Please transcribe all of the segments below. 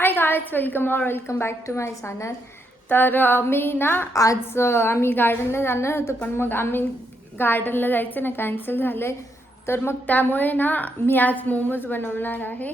High guys, welcome back to my channel. तर मी ना आज आम्ही गार्डनला जाणार होतो, पण मग आम्ही गार्डनला जायचं ना कॅन्सल झाले. तर मग त्यामुळे ना मी आज मोमोज बनवणार आहे.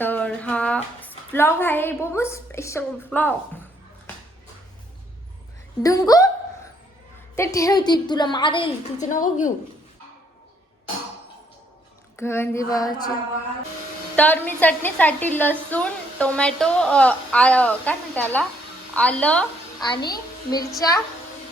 तर हा व्लॉग आहे, मोमोज स्पेशल व्लॉग. डुंगू ते ठेवती, तुला मारेल, तिचं नको घेऊ. गंदी बाबाची. तर मी चटणीसाठी लसूण, टोमॅटो, काय म्हणते त्याला, आलं आणि मिरच्या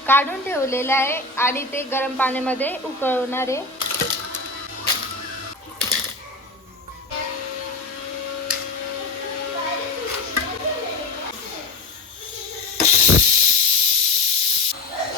काढून ठेवलेल्या आहे आणि ते गरम पाण्यामध्ये उकळवणार आहे.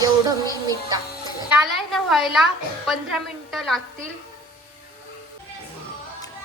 एवढं मी मीठ टाकते. त्याला ना व्हायला 15 मिनिटं लागतील.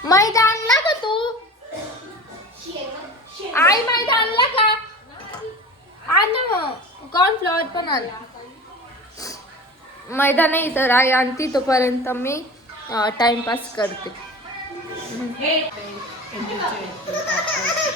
मैदा आणला का तू? आई मैदा आणला का? आण ना मग, कॉर्नफ्लॉवर पण आण. मैदा नाही तर आई आणती, तोपर्यंत मी टाइमपास करते.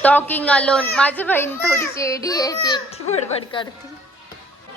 Talking alone. माझी बहीण थोडीशी एडी आहे, ती एकटी बडबड करते.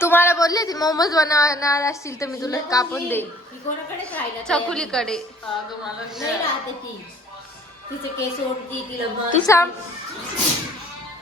तुम्हाला बोलले ती मोमोज बनवणार असतील तर मी तुला कापून देईन. चकुलीकडे तिचे केस ओढती, तिला ती सांग.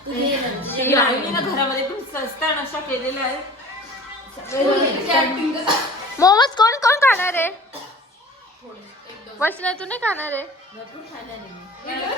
घरामध्ये पण सस्ता नशा केलेला आहे. मोमोज कोण कोण खाणार आहे? वैष्णव तू नाही खाणार आहे?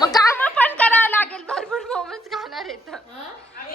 मग काम पण करावं लागेल. भरपूर मोमोज खाणार आहे तर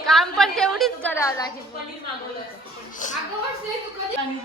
काम पण तेवढीच करावं लागेल.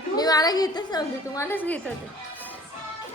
मी मला घेतच नव्हते, तुम्हालाच घेत होते.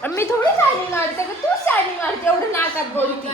मी थोडी शायनिंग मारते का, तू शायनिंग मारते. एवढं नाकात बोलते.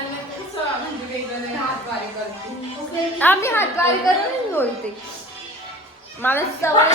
आम्ही हातवारी करूनच बोलते. मला सवय.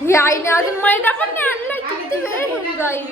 ही आईने अजून मैदा पण नाही आणलाय. किती वेळ होऊन जाईल.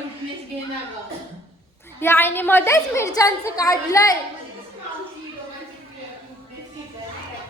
या आईने मध्येच मिरच्यांचं काढलंय.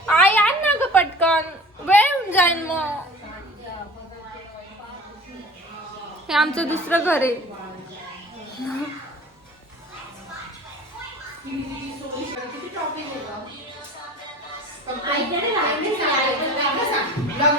आई आण ना ग पटकन, वेळ होऊन जाईल मग. हे आमचं दुसरं घर आहे.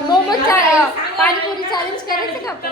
मोमोज पाणीपुरी चॅलेंज करायचं का आपण?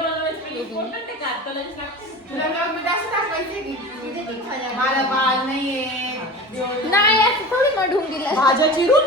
नाही असं थोडी मढून दिलं. भाज्या चिरून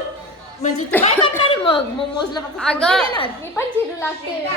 म्हणजे तू काय करणार आहे मग मोमोजला? अगं मी पण चिरू लागते.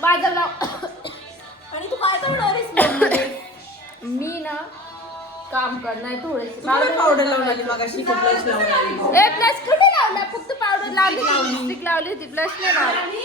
माझं आणि तू काय करणार आहेस? मी ना काम करणार थोडेसे. पावडर लावली मगाशी, ब्लश लावली. ए ब्लश कुठे लावला? फक्त पावडर लावली, लिपस्टिक लावली होती, ब्लश नाही लावली.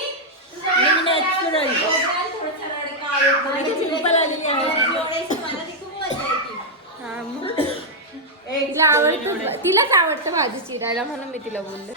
तिला आवडतं, तिलाच आवडतं भाजी चिरायला, म्हणून मी तिला बोलले.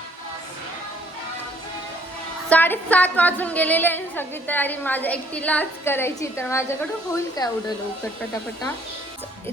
7:30 वाजून गेलेले आणि सगळी तयारी माझ्या एकटीलाच करायची. तर माझ्याकडून होईल काय एवढं लवकर पटापटा?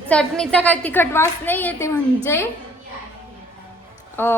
चटणीचा काय तिखट वास नाही येते, म्हणजे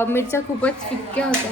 मिरच्या खूपच फिक्क्या होत्या.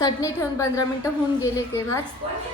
चटणी ठेवून 15 मिनिटं होऊन गेले तेव्हाच.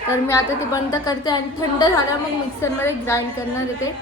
तर मी आता ते बंद करते आणि थंड झाल्यावर मग मिक्सरमध्ये ग्राइंड करणार होते.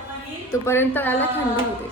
तोपर्यंत याला थंड होते.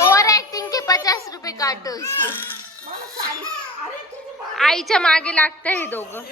ओव्हर ऍक्टिंग के 50 रुपये काटो. आईच्या मागे लागतं हे दोघं.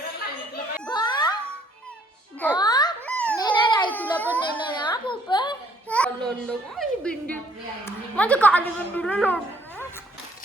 नेणार आई, तुला पण नेणार हा पोपट. बिंडी माझं काली बिंडीला लोड.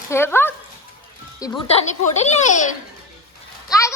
हे बघ, ती बुटाने फोडेल आहे. काय ग,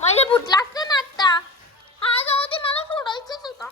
माझे बुट लागतं ना आता. हा जाऊ दे, मला फोडायचंच होता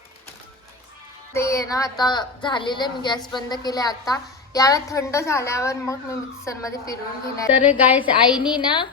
ते ना. आता झालेलं, मी गॅस बंद केले. आता याला थंड झाल्यावर मग मी मिक्सरमध्ये फिरवून घेणार. तर गाईस, आईनी ना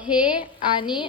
हे आणि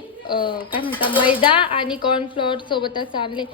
काय म्हणता, मैदा आणि कॉर्नफ्लॉवर सोबतच आणले.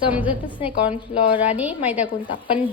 समजतच नाही कॉर्नफ्लॉवर आणि मैदा कोणता, पण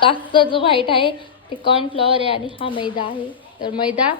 जास्त जो व्हाईट आहे ते कॉर्नफ्लॉवर आहे आणि हा मैदा आहे. तर मैदा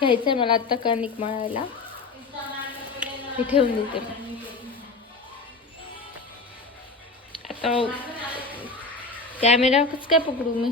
घ्यायचा आहे मला आता कणिक मळायला. हे ठेवून देते आता. कॅमेरा कसं काय पकडू मी?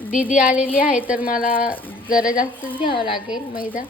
दीदी आलेली आहे तर मला जरा जास्तच घ्यावं लागेल मैदा,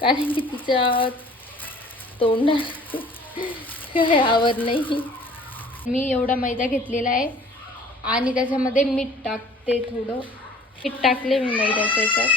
कारण की तिच्या तोंडात काय आवर नाही. मी एवढा मैदा घेतलेला आहे आणि त्याच्यामध्ये मीठ टाकते. थोडं मीठ टाकले मी मैद्याच्या याच्यात.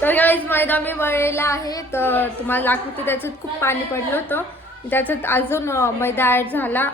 तर गाईज मैदा मी मळलेला आहे. तर तुम्हाला दाखवते, त्याच्यात खूप पाणी पडलं होतं, त्याच्यात अजून मैदा ॲड झाला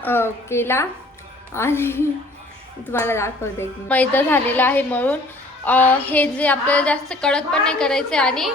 केला आणि तुम्हाला दाखवते. मैदा झालेला आहे मळून. हे जे आपल्याला जास्त कडक पण नाही करायचं आणि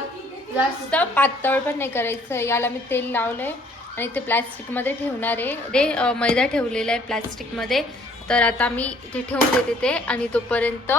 जास्त पातळ पण नाही करायचं. याला मी तेल लावलंय आणि ते प्लॅस्टिकमध्ये ठेवणार आहे. ते मैदा ठेवलेला आहे प्लॅस्टिकमध्ये. तर आता मी ते ठेवून देते ते आणि तोपर्यंत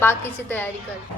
बाकीची तयारी करते.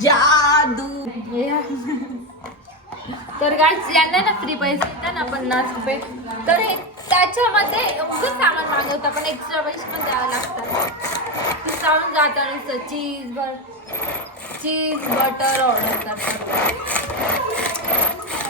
जादू. तर गाईज यांना ना फ्री पैसे येतात ना 50 रुपये. तर हे त्याच्यामध्ये खूप सामान मागवतं पण एक्स्ट्रा पैसे पण द्यावे लागतात. ते जाऊन जाताना चीज बटर ऑर्डर करतात.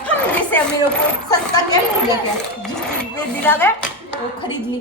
हम जैसे अमीरों को सस्ता क्या मिल गया, जिस चीज पे दिला गया वो खरीद ली.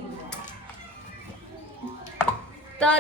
तर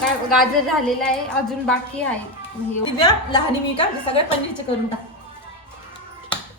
काय गाजर झालेला आहे, अजून बाकी आहे. दिव्या लहानी मी का सगळे पनीरचे करून टाक.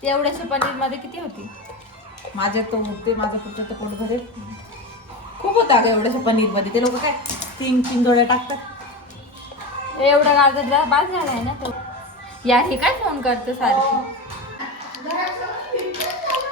एवढ्याशा पनीर मध्ये किती होती? माझ्या तो होते, माझं पुढचं पोट भरेल. खूप होता ग एवढ्याशा पनीर मध्ये. ते लोक काय 3 दोड्या टाकतात. एवढा गाजर बाद झालाय ना तो. या हे काय फोन करतो सारखी.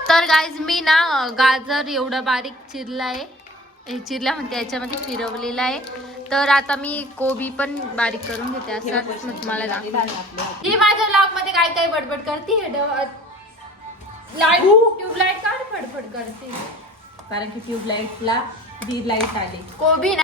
तर गाईज मी ना गाजर एवढा बारीक चिरला आहे, चिरला म्हणते याच्यामध्ये फिरवलेला आहे. तर आता मी कोबी पण बारीक करून घेते. असं मग तुम्हाला दाखवते. ही माझ्या ब्लॉग मध्ये काय काय बडबड करते. लाईट ट्यूबलाईट काढ फडफड करते, कारण की ट्यूबलाईटला दीड लाईट आली. कोबी ना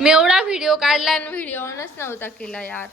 मी एवढा व्हिडिओ काढला आणि व्हिडिओ ऑनच नव्हता केला यार.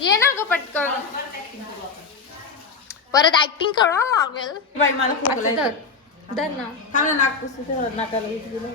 ये ना ग पटकन, परत ऍक्टिंग करावं लागेल. बाई मला खूप असं धर धर ना, थांब ना, नाक पुसते नाकाला दिलं.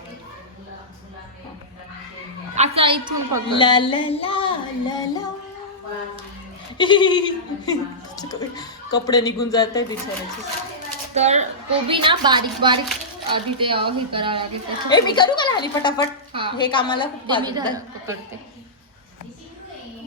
असं इथून फक्त ला ला ला ला ला. कपडे निघून जात आहे बिचाराचे. तर कोबी ना बारीक बारीक आधी ते हे करावं लागेल त्याच्यात. ए मी करू का लहानी फटाफट. हा. हे कामाला खूप मी पकडते.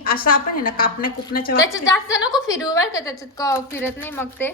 असं आपण आहे ना कापण्या कुपण्याच्या त्याच्यात जास्त नको फिरवू बरं का, त्याच्यात फिरत नाही मग ते.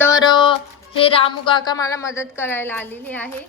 तर हे रामू काका मला मदत करायला आलेली आहे.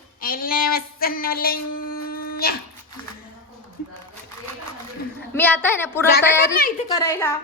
मी आता आहे ना पूर्ण तयारी इथे करायला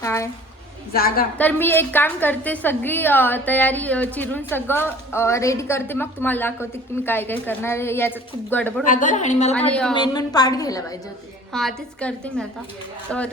काय जागा. तर मी एक काम करते, सगळी तयारी चिरून सगळं रेडी करते, मग तुम्हाला दाखवते की मी काय काय करणार आहे. याच्यात खूप गडबड होती. आणि मला मेन पार्ट घ्यायला पाहिजे होते. हा तेच करते मी आता. तर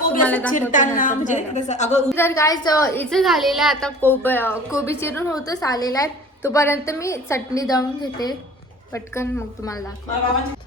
तुम्हाला चिरताना म्हणजे अगं तर काय इथे झालेलं आहे आता. कोबी चिरून होतच आलेला आहे. तोपर्यंत मी चटणी दळून घेते पटकन, मग तुम्हाला दाखवते.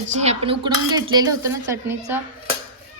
जे आपण उकडून घेतलेलं होतं ना चटणीचं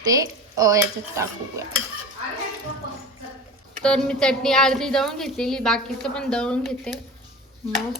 ते याच्यात टाकूया. तर मी चटणी अर्धी दळून घेतलेली, बाकीचं पण दळून घेते. मग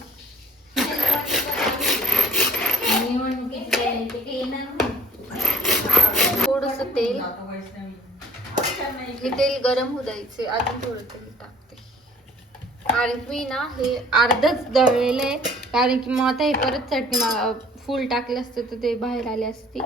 थोडस तेल, हे तेल गरम होऊ द्यायचे. अजून थोडं तेल टाकते, कारण मी ना हे अर्धच दळलेलं आहे, कारण की मग आता हे परत चटणी फुल टाकलं असतं तर ते बाहेर आले असते,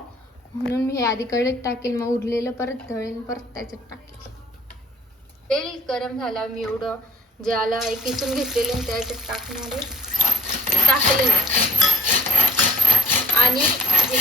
म्हणून मी हे आधी कढईत टाकेल, मग उरलेलं परत दळेल, परत त्याच्यात टाकेल. तेल गरम झाला, मी एवढं ज्याला किसून घेतलेलं आहे त्याच्यात टाकले आणि हे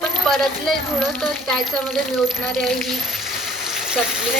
पण परतलंय थोडं, तर त्याच्यामध्ये मी ओतणार आहे ही चटणी.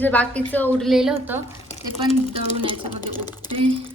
जे बाकीचं उरलेलं होतं ते पण दळून याच्यामध्ये ओतते.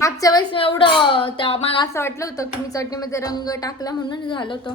मागच्या वेळेस मी एवढं मला असं वाटलं होतं की मी चटणीमध्ये रंग टाकला म्हणून झालं होतं.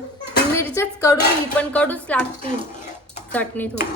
मिरच्याच कडू, ही पण कडूच लागतील चटणी थोडी.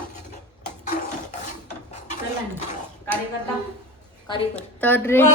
तर रेडी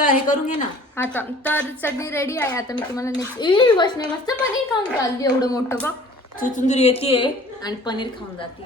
हे करून घे ना आता. तर चटणी रेडी आहे. आता मी तुम्हाला नेक्स्ट वैष्णवी मस्त पनीर खाऊन चालली, एवढं मोठं बघ. चुचुंदरी येते आणि पनीर खाऊन जाते.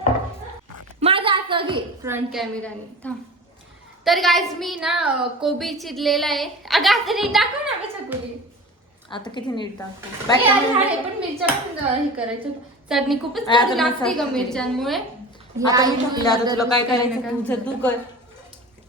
माझा आता घे फ्रंट कॅमेराने थांब. तर गाईज मी ना कोबी चिरलेला आहे. अगं आता नीट दाखव ना कसं कोबी. आता किती नीट टाकतो. हे आहे पण मिरच्या पण हे करायचं. चटणी खूपच आता कडू मी लागते ग टाकते. मिरच्यांमुळे. आता मी टाकले. आता तुला काय करायचं तुझं तू कर.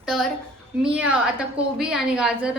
तर मी आता कोबी आणि गाजर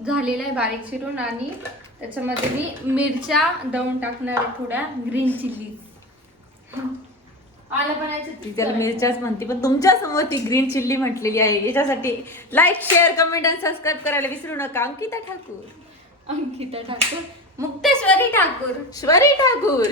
झालेलं आहे बारीक चिरून आणि त्याच्यामध्ये मी मिरच्या दळून टाकणार आहे थोड्या ग्रीन चिल्ली. आलं बनायचं ती त्याला मिरच्याच म्हणते पण तुमच्या समोर ती ग्रीन चिल्ली म्हटलेली आहे. याच्यासाठी लाईक शेअर कमेंट आणि सबस्क्राईब करायला विसरू नका. अंकिता ठाकूर. अंकिता ठाकूर. मुक्तेश्वरी ठाकूर. श्वरी ठाकूर.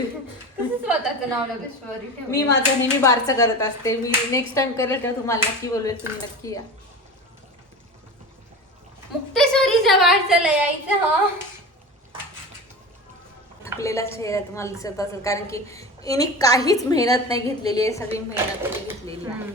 कसं स्वतःचं नाव लागेल श्वरी ठाकूर. मी माझं नेहमी बारचं करत असते. मी नेक्स्ट टाइम करेल तेव्हा तुम्हाला नक्की बोलवेल. तुम्ही नक्की या. मुक्तेश्वरीच्या वारसाला यायचं हा. थकलेला चेहरा तुम्हाला दिसत असेल कारण की हिने काहीच मेहनत नाही घेतलेली आहे. सगळी मेहनत हिने घेतलेली आहे.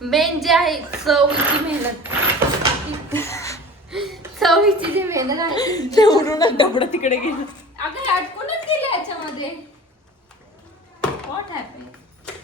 मेन जे आहे चवीची मेहनत. चवीची जी मेहनत आहे ते उडूनच डबडं तिकडे गेलं. अगं अटकूनच गेले याच्यामध्ये. What happen.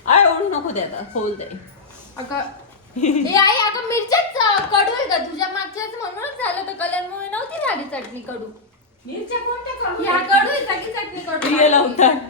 आय ओढू नको दे आता होल दे. अगं हे आई अगं मिरच्याच कडू आहे का तुझ्या मागच्याच म्हणूनच झालं तर कलरमुळे नव्हती झाली चटणी कडू. मिरच्या कोणत्या कडू? ह्या कडू आहे सगळी चटणी कडू.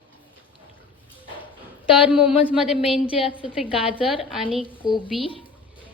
तर मोमोज मध्ये मेन जे असतं ते गाजर आणि कोबी.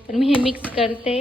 तर मी हे मिक्स करते.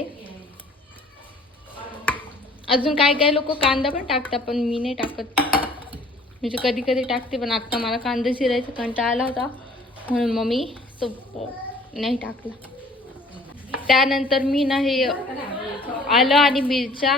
अजून काय काय लोक कांदा पण टाकतात पण मी नाही टाकत. म्हणजे कधी कधी टाकते पण आता मला कांदा चिरायचा कंटाळा आला होता म्हणून मग मी नाही टाकला. त्यानंतर मी ना हे आलं आणि मिरच्या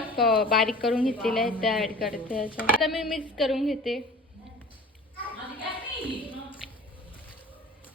बारीक करून घेतलेल्या आहेत त्या ऍड करते याच्यात. आता मी मिक्स करून घेते.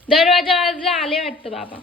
दरवाजा वाजला आले वाटतं बाबा.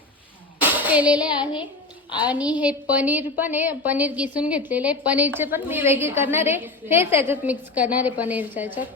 केलेले आहे आणि हे पनीर पण आहे. पनीर किसून घेतलेले आहे. पनीरचे पण मी वेगळे करणार आहे. हेच याच्यात मिक्स करणार आहे पनीरच्या याच्यात.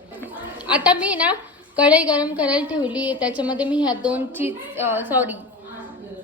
आता मी ना कढई गरम करायला ठेवली आहे. त्याच्यामध्ये मी ह्या 2 चीज सॉरी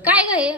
काय ग हे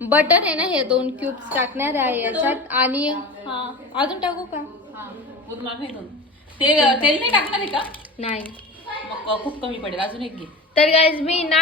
बटर आहे ना हे 2 क्यूब्स टाकणार आहे याच्यात. आणि अजून टाकू का? तेल नाही टाकणार आहे का? नाही मग खूप कमी पडेल. अजून एक घे. तर गाईज मी ना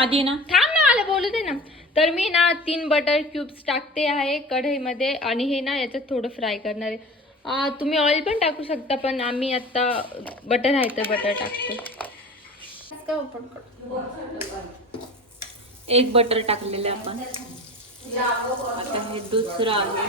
आधी ना थांब ना मला बोलू दे ना. तर मी ना 3 बटर क्यूब्स टाकते आहे कढईमध्ये आणि हे ना याच्यात थोडं फ्राय करणार आहे. तुम्ही ऑइल पण टाकू शकता पण आम्ही आता बटर आहे तर बटर टाकतो. एक बटर टाकलेलं आपण. आता हे दुसरं आहे.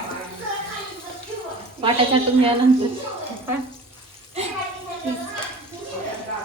वाटा चाटून घ्यानंतर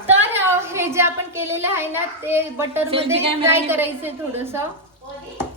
तर हे जे आपण केलेलं आहे ना ते बटर मध्ये फ्राय करायचंय थोडस.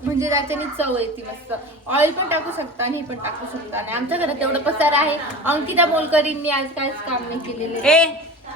म्हणजे त्याच्याने चव येते मस्त. ऑइल पण टाकू शकता आणि हे पण टाकू शकता. आणि आमच्या घरात एवढं पसार आहे. अंकिता मोलकरींनी आज काहीच काम नाही केलेले.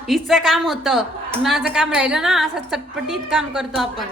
हिचं काम होतं. माझं काम राहिलं ना असं चटपटीत काम करतो आपण.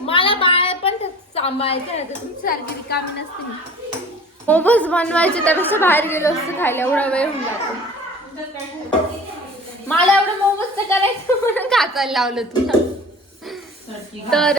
मला बाळ पण सांभाळायचं आहे. तुमची सारखी रिकामी नसते. मोमोज बनवायचे त्यापेक्षा बाहेर गेलो असतं खायला. एवढा वेळ होऊन जातो. मला एवढं मोमोजचं करायचं म्हणून काचायला लावलं तुला. तर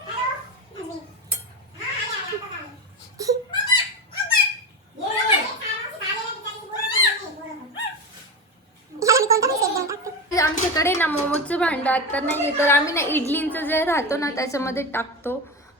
आमच्याकडे ना मोमोजचं भांडं आता नाही तर आम्ही ना इडलींचं जे राहतो ना त्याच्यामध्ये टाकतो.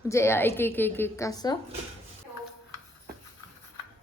म्हणजे एक असं.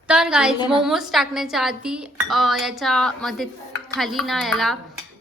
तर गाईज मोमोज टाकण्याच्या आधी याच्यामध्ये खाली ना याला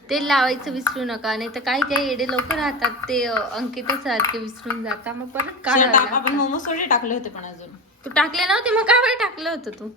तेल लावायचं विसरू नका. नाही तर काही काही एडे लोक राहतात ते अंकितासारखे विसरून जातात मग परत काढायला. आपण मोमोज थोडे टाकले होते पण अजून तू टाकले नव्हते मग काय बरं टाकलं होतं तू?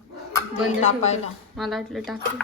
बंद टाकायला. मला वाटलं टाकलं.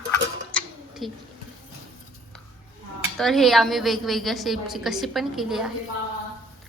ठीक. तर हे आम्ही वेगवेगळ्या शेपची कशी पण केली आहे.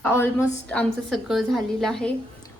ऑलमोस्ट आमचं सगळं झालेलं आहे.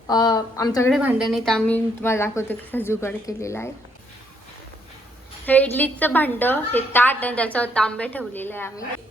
आमच्याकडे भांडं नाही तर आम्ही तुम्हाला दाखवते कसा जुगाड केलेला आहे. हे इडलीचं भांडं, हे ताट आणि त्याच्यावर तांबे ठेवलेले आहे आम्ही.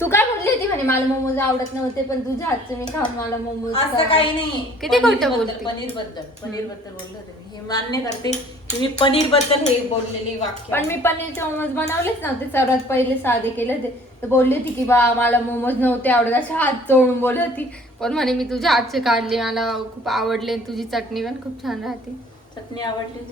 तू काय म्हटली होती म्हणे मला मोमोज आवडत नव्हते पण तुझ्या हातचे मी खाऊन मला मोमोज. असं काही नाही. किती खोटं बोलते. पनीर बद्दल बोलले होते मी. हे मान्य करते की मी पनीर बद्दल हे बोललेले वाक्य. पण मी पनीरचे मोमोज बनवलेच नव्हते. सर्वात पहिले साधे केले होते. तर बोलली होती की बा मला मोमोज नव्हते आवडत अशा हात चोळून बोलत होती. पण म्हणे मी तुझ्या हातचे काढले मला खूप आवडले. तुझी चटणी पण खूप छान राहते. चटणी आवडली.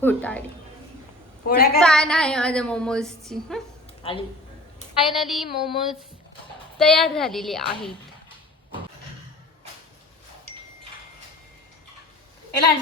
खोटाडी पोळ्या काय नाही माझ्या मोमोजची. आली. फायनली मोमोज तयार झालेली आहेत.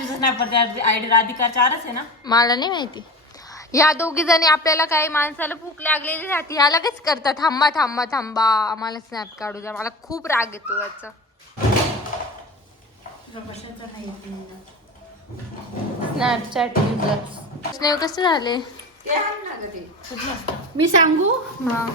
स्नॅपवरती आयडी राधिका 4च आहे ना. मला नाही माहिती. ह्या दोघी जणी आपल्याला काही माणसाला भूक लागलेली राहते ह्या लगेच करतात थांबा थांबा थांबा आम्हाला स्नॅप काढू द्या. मला खूप राग येतो याचा. स्नॅपचॅट युजर्स स्नेव कसे झाले मी सांगू हा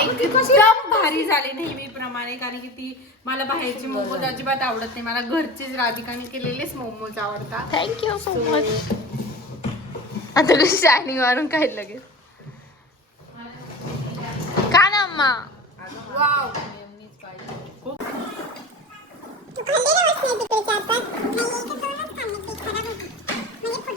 एकदम भारी झाले नेहमीप्रमाणे. कारण की ती मला बाहेरचे मोमोज अजिबात आवडत नाही. मला घरचेच राधिकाने केलेलेच मोमोज आवडतात. Thank you so much. आता कशी शायनिंग मारून काय लगेच का ना अम्मा. वाव